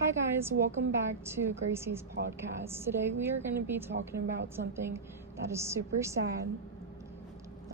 Hi guys, welcome back to Gracie's podcast. Today we are going to be talking about something that is super sad.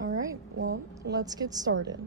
Alright, well, let's get started.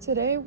Today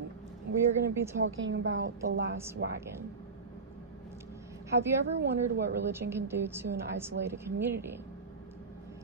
we are going to be talking about the last wagon. Have you ever wondered what religion can do to an isolated community?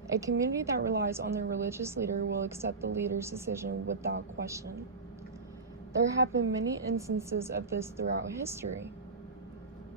A community that relies on their religious leader will accept the leader's decision without question. There have been many instances of this throughout history.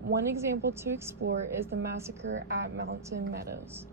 One example to explore is the massacre at Mountain Meadows.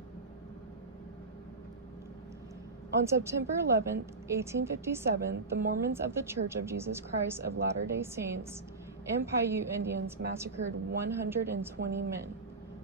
On September 11, 1857, the Mormons of the Church of Jesus Christ of Latter-day Saints and Paiute Indians massacred 120 men,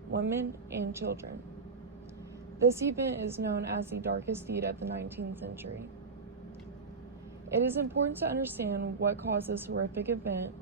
women, and children. This event is known as the darkest deed of the 19th century. It is important to understand what caused this horrific event.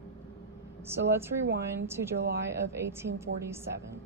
So let's rewind to July of 1847.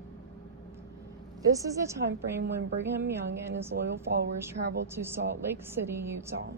This is the time frame when Brigham Young and his loyal followers traveled to Salt Lake City, Utah.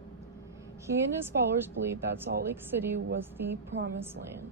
He and his followers believed that Salt Lake City was the promised land.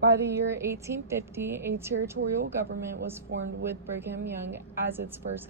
By the year 1850, a territorial government was formed with Brigham Young as its first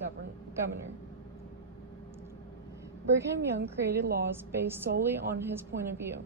governor. Brigham Young created laws based solely on his point of view.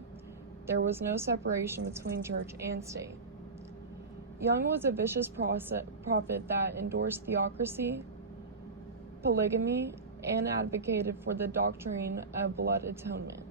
There was no separation between church and state. Young was a vicious prophet that endorsed theocracy, polygamy, and advocated for the doctrine of blood atonement.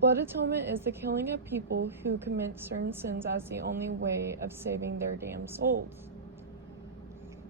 Blood atonement is the killing of people who commit certain sins as the only way of saving their damned souls.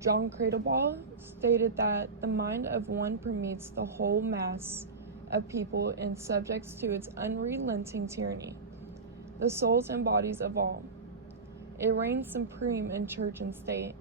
John Cradlebaugh stated that the mind of one permeates the whole mass of people and subjects to its unrelenting tyranny, the souls and bodies of all. It reigns supreme in church and state,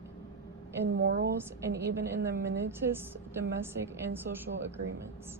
in morals, and even in the minutest domestic and social agreements.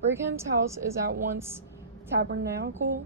Brigham's house is at once tabernacle,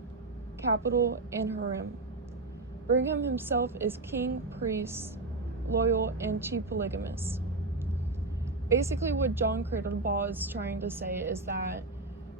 capital, and harem. Brigham himself is king, priest, loyal, and chief polygamist. Basically, what John Cradlebaugh is trying to say is that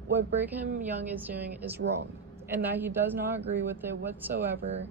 what Brigham Young is doing is wrong, and that he does not agree with it whatsoever,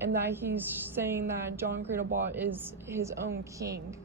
and that he's saying that John Cradlebaugh is his own king.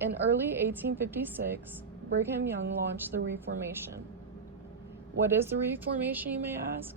In early 1856, Brigham Young launched the Reformation. What is the Reformation, you may ask?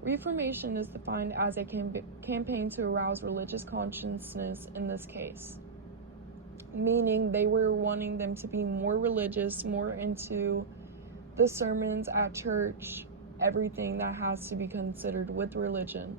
Reformation is defined as a campaign to arouse religious consciousness in this case. Meaning they were wanting them to be more religious, more into the sermons at church, everything that has to be considered with religion.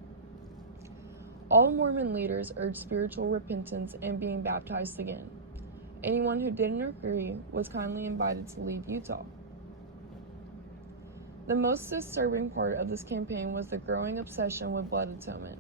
All Mormon leaders urged spiritual repentance and being baptized again. Anyone who didn't agree was kindly invited to leave Utah. The most disturbing part of this campaign was the growing obsession with blood atonement.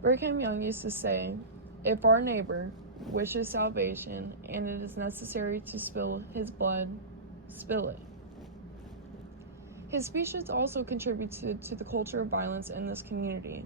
Brigham Young used to say, "If our neighbor wishes salvation, and it is necessary to spill his blood, spill it." His speeches also contributed to the culture of violence in this community.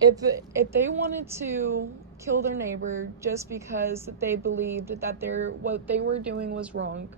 If they wanted to kill their neighbor just because they believed that what they were doing was wrong,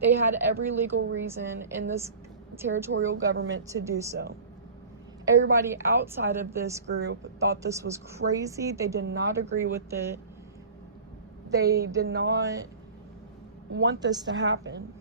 they had every legal reason in this territorial government to do so. Everybody outside of this group thought this was crazy. They did not agree with it. They did not want this to happen.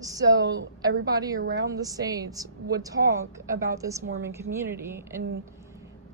So everybody around the states would talk about this Mormon community. And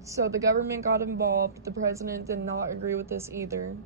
so the government got involved. The president did not agree with this either.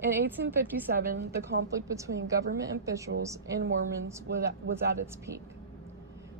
In 1857, the conflict between government officials and Mormons was at its peak.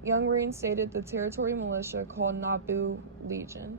Young reinstated the territory militia called Nauvoo Legion.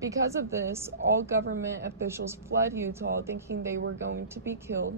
Because of this, all government officials fled Utah thinking they were going to be killed,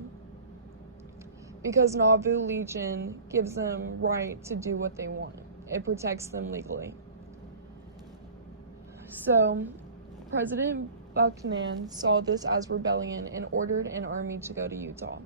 because Nauvoo Legion gives them right to do what they want. It protects them legally. So, President Buchanan saw this as rebellion and ordered an army to go to Utah.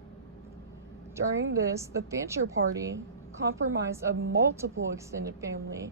During this, the Fancher Party, comprised of multiple extended family,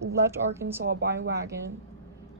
left Arkansas by wagon,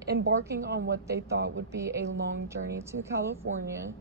embarking on what they thought would be a long journey to California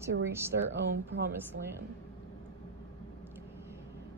to reach their own promised land.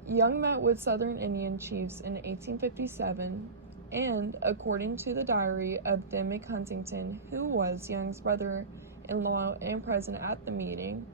Young met with Southern Indian chiefs in 1857, and, according to the diary of Dimmick Huntington, who was Young's brother-in-law and present at the meeting,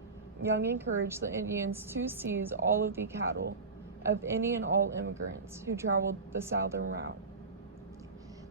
Young encouraged the Indians to seize all of the cattle of any and all immigrants who traveled the southern route.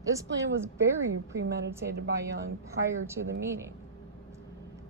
This plan was very premeditated by Young prior to the meeting,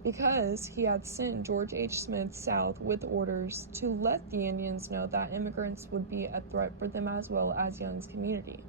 because he had sent George H. Smith south with orders to let the Indians know that immigrants would be a threat for them as well as Young's community.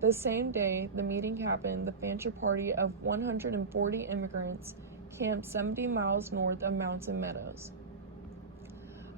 The same day the meeting happened, the Fancher party of 140 immigrants camped 70 miles north of Mountain Meadows.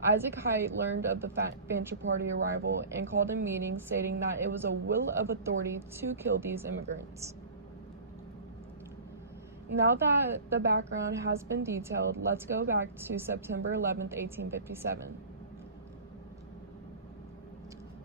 Isaac Height learned of the Fancher party arrival and called a meeting stating that it was a will of authority to kill these immigrants. Now that the background has been detailed, let's go back to September 11th, 1857.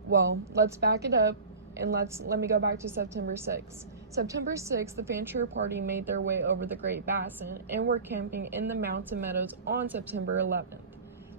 Well, let's back it up and let me go back to September 6th. September 6th, the Fancher party made their way over the Great Basin and were camping in the Mountain Meadows on September 11th.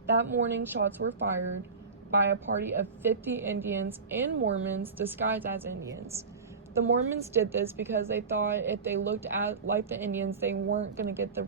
That morning, shots were fired by a party of 50 Indians and Mormons disguised as Indians. The Mormons did this because they thought if they looked like the Indians, they weren't going to get the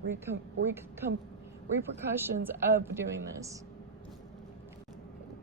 repercussions of doing this.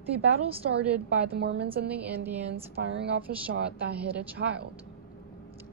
The battle started by the Mormons and the Indians firing off a shot that hit a child.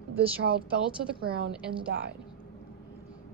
This child fell to the ground and died.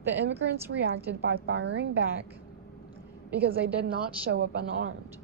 The immigrants reacted by firing back because they did not show up unarmed.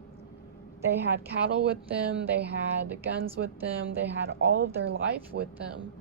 They had cattle with them, they had guns with them, they had all of their life with them.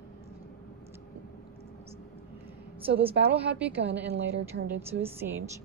So this battle had begun and later turned into a siege.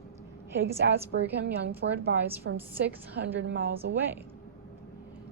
Higgs asked Brigham Young for advice from 600 miles away.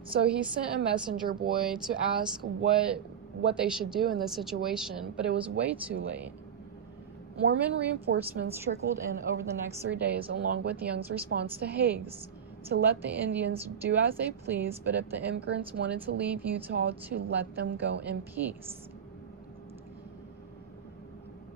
So he sent a messenger boy to ask what they should do in this situation, but it was way too late. Mormon reinforcements trickled in over the next 3 days, along with Young's response to Higgs, to let the Indians do as they pleased, but if the immigrants wanted to leave Utah, to let them go in peace.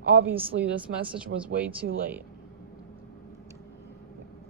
Obviously, this message was way too late.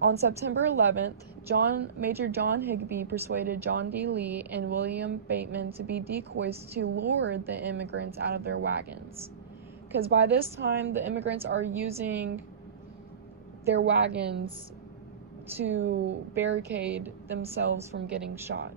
On September 11th, Major John Higbee persuaded John D. Lee and William Bateman to be decoys to lure the immigrants out of their wagons. Because by this time, the immigrants are using their wagons to barricade themselves from getting shot.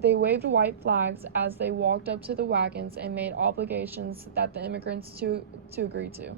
They waved white flags as they walked up to the wagons and made obligations that the immigrants to agree to.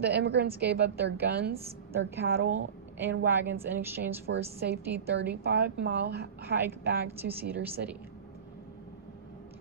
The immigrants gave up their guns, their cattle, and wagons in exchange for a safety 35-mile hike back to Cedar City.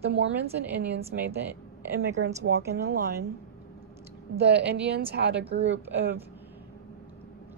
The Mormons and Indians made the immigrants walk in a line. The Indians had a group of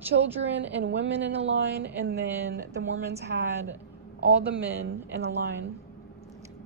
children and women in a line, and then the Mormons had all the men in a line.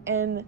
And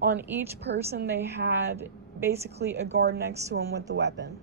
on each person, they had basically a guard next to them with the weapon.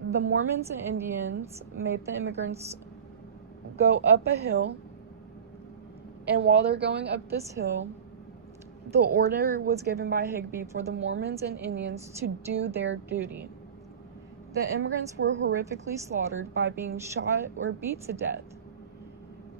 The Mormons and Indians made the immigrants go up a hill, and while they're going up this hill, the order was given by Higbee for the Mormons and Indians to do their duty. The immigrants were horrifically slaughtered by being shot or beat to death.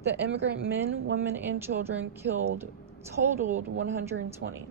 The immigrant men, women, and children totaled 120.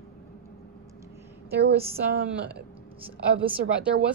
There was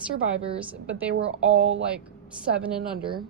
survivors, but they were all like 7 and under.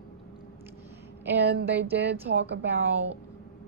And they did talk about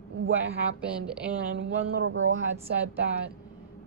what happened, and one little girl had said that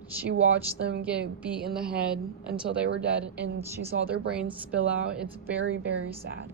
she watched them get beat in the head until they were dead, and she saw their brains spill out. It's very, very sad.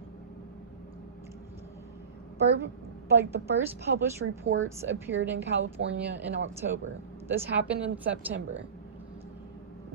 The first published reports appeared in California in October. This happened in September.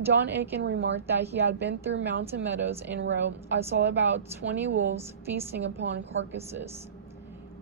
John Aiken remarked that he had been through Mountain Meadows and wrote, "I saw about 20 wolves feasting upon carcasses."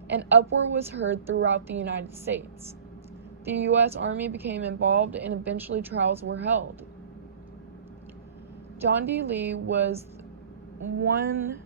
An uproar was heard throughout the United States. The U.S. Army became involved, and eventually trials were held. John D. Lee was one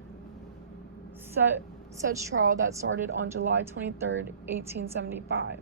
such trial that started on July 23rd, 1875.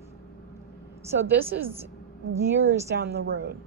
So this is years down the road.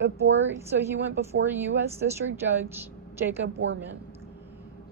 He went before U.S. District Judge Jacob Borman.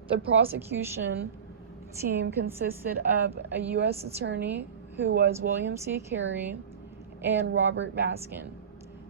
The prosecution team consisted of a U.S. attorney, who was William C. Carey, and Robert Baskin.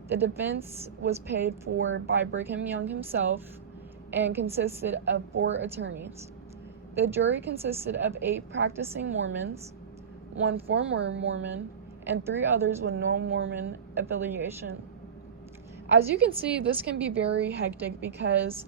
The defense was paid for by Brigham Young himself and consisted of 4 attorneys. The jury consisted of 8 practicing Mormons, 1 former Mormon, and 3 others with no Mormon affiliation. As you can see, this can be very hectic because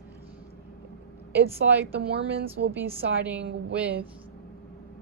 it's like the Mormons will be siding with,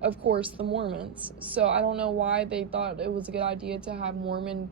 of course, the Mormons. So I don't know why they thought it was a good idea to have Mormon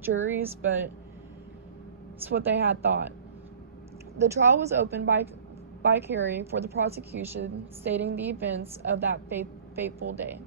juries, but it's what they had thought. The trial was opened by Carey for the prosecution, stating the events of that fateful day.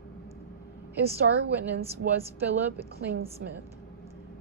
His star witness was Philip Klingsmith,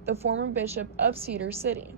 the former bishop of Cedar City.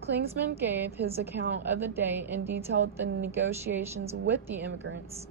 Klingsmith gave his account of the day and detailed the negotiations with the immigrants.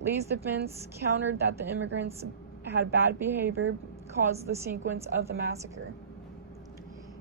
Lee's defense countered that the immigrants had bad behavior caused the sequence of the massacre.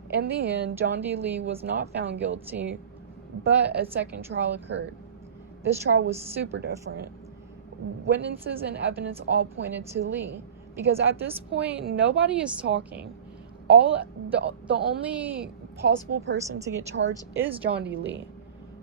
In the end, John D. Lee was not found guilty, but a second trial occurred. This trial was super different. Witnesses and evidence all pointed to Lee, because at this point, nobody is talking. The only possible person to get charged is John D. Lee,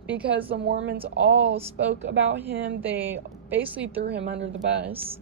because the Mormons all spoke about him. They basically threw him under the bus.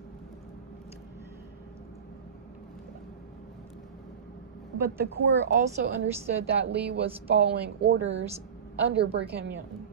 But the court also understood that Lee was following orders under Brigham Young.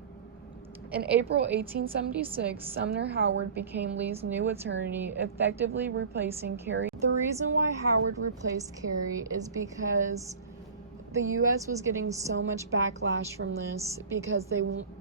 In April 1876, Sumner Howard became Lee's new attorney, effectively replacing Carey. The reason why Howard replaced Carey is because the U.S. was getting so much backlash from this, because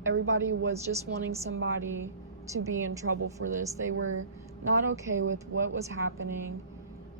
everybody was just wanting somebody to be in trouble for this. They were not okay with what was happening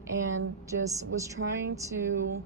and just was trying to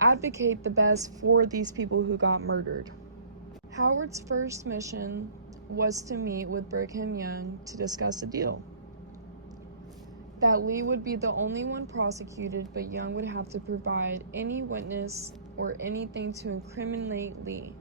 advocate the best for these people who got murdered. Howard's first mission was to meet with Brigham Young to discuss a deal. That Lee would be the only one prosecuted, but Young would have to provide any witness or anything to incriminate Lee.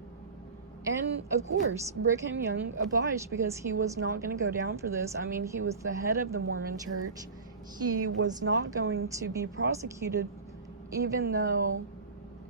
And of course, Brigham Young obliged, because he was not going to go down for this. I mean, he was the head of the Mormon church. He was not going to be prosecuted, even though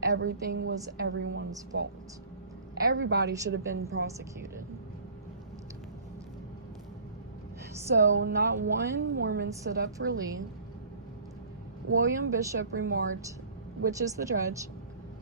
everything was everyone's fault. Everybody should have been prosecuted. So, not one Mormon stood up for Lee. William Bishop remarked, which is the judge,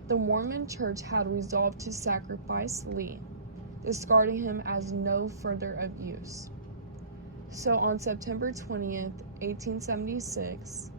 the Mormon church had resolved to sacrifice Lee, discarding him as no further of use. So on September 20th, 1876,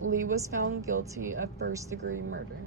Lee was found guilty of first-degree murder.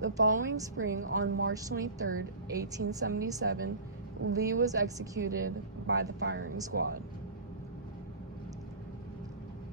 The following spring, on March 23rd, 1877, Lee was executed by the firing squad.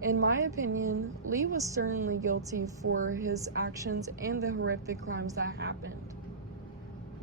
In my opinion, Lee was certainly guilty for his actions and the horrific crimes that happened.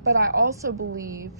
But I also believe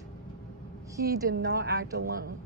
he did not act alone.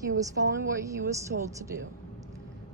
He was following what he was told to do.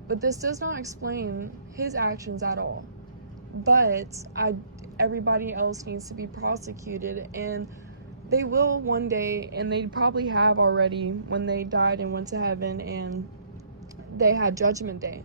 But this does not explain his actions at all. But everybody else needs to be prosecuted, and they will one day, and they probably have already when they died and went to heaven and they had Judgment Day.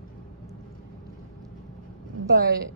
But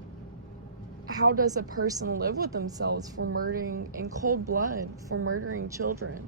how does a person live with themselves for murdering in cold blood, for murdering children?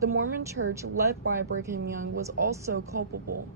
The Mormon church, led by Brigham Young, was also culpable.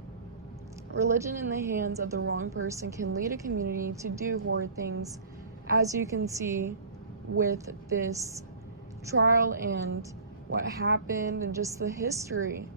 Religion in the hands of the wrong person can lead a community to do horrid things, as you can see with this trial and what happened and just the history.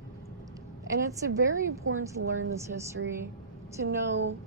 And it's very important to learn this history, to know,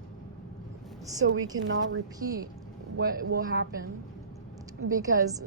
so we cannot repeat what will happen, because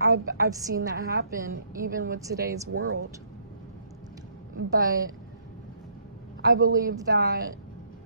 I've seen that happen even with today's world. But I believe that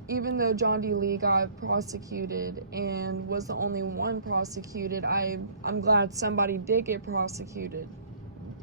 even though John D. Lee got prosecuted and was the only one prosecuted, I'm glad somebody did get prosecuted.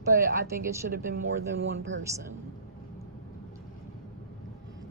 But I think it should have been more than one person.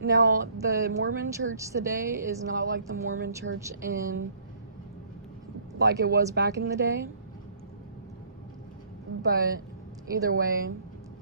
Now, the Mormon church today is not like the Mormon church like it was back in the day. But either way,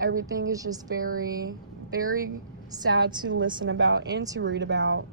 everything is just very, very sad to listen about and to read about,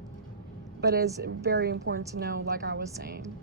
but it's very important to know, like I was saying.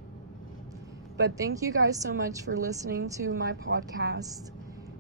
But thank you guys so much for listening to my podcast,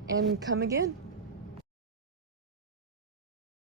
and come again.